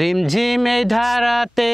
রিমঝিম এই ধারাতে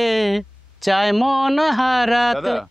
চাই মন হারাতে। দাদা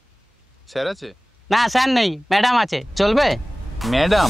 স্যার আছে? না স্যার নেই, ম্যাডাম আছে, চলবে? ম্যাডাম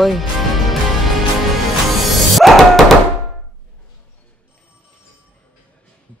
ওই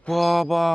বাবা,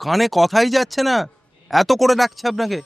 কানে কথাই যাচ্ছে না, এত করে ডাকছে আপনাকে।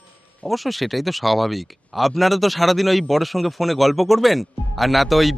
অবশ্য সেটাই তো স্বাভাবিক, আপনারা তো সারাদিন ওই বড়ের সঙ্গে ফোনে গল্প করবেন আর না তো ওই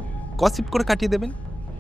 গসিপ করে কাটিয়ে দেবেন,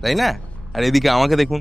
তাই না? আর এদিকে আমাকে দেখুন,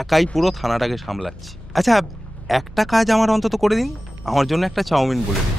একাই পুরো থানাটাকে সামলাচ্ছি। আচ্ছা, একটা কাজ আমার অন্তত করে দিন, আমার জন্য একটা চাউমিন বলে দিন।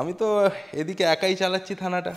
আমি তো এদিকে একাই চালাচ্ছি থানাটা।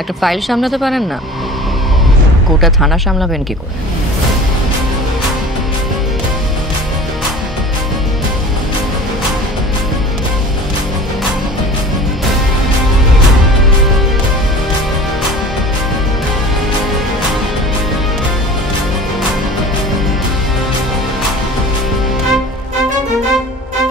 একটা ফাইল সামলাতে পারেন না, গোটা থানা সামলাবেন কি করে?